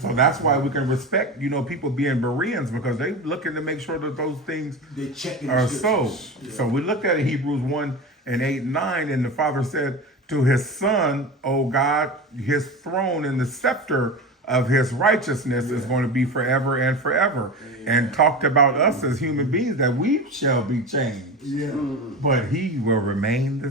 So that's why we can respect, people being Bereans, because they looking to make sure that those things They checking are the so. scriptures. Yeah. So we looked at Hebrews 1 and 8 and 9, and the Father said to his Son, "O God, his throne and the scepter of his righteousness is going to be forever and forever." And talked about us as human beings, that we shall be changed, Yeah. but he will remain the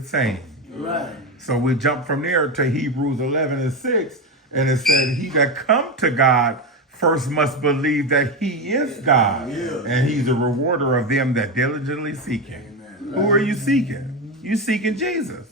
same. Right. So we jump from there to Hebrews 11 and 6, and it said, "He that come to God first must believe that he is God, Yeah. and he's a rewarder of them that diligently seek him." Who are you seeking? You seeking Jesus,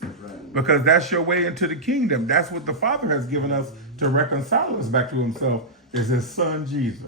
because that's your way into the kingdom. That's what the Father has given us to reconcile us back to himself, is his Son Jesus.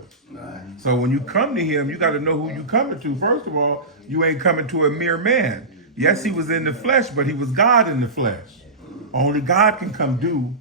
So when you come to him, you got to know who you coming to. First of all, you ain't coming to a mere man. Yes, he was in the flesh, but he was God in the flesh. Only God can come do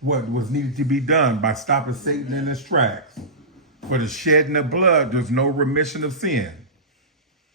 what was needed to be done by stopping Satan in his tracks. For the shedding of blood, there's no remission of sin.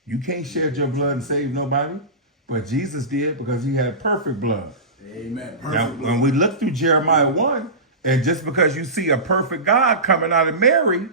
You can't shed your blood and save nobody, but Jesus did, because he had perfect blood. Amen. Now, Perfect. when we look through Jeremiah 1, and just because you see a perfect God coming out of Mary,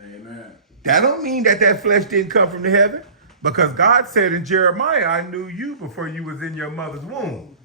Amen. that don't mean that flesh didn't come from the heaven, because God said in Jeremiah, "I knew you before you was in your mother's womb,"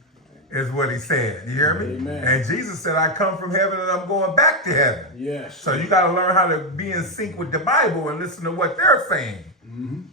is what he said. You hear me? Amen. And Jesus said, "I come from heaven and I'm going back to heaven." Yes. So you got to learn how to be in sync with the Bible and listen to what they're saying,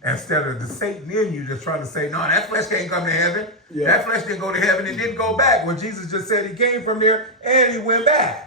instead of the Satan in you just trying to say, "No, that flesh can't come to heaven. Yeah. That flesh didn't go to heaven and didn't go back." When Jesus just said he came from there and he went back.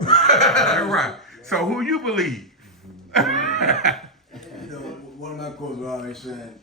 Right. So who you believe? One of my quotes was always saying,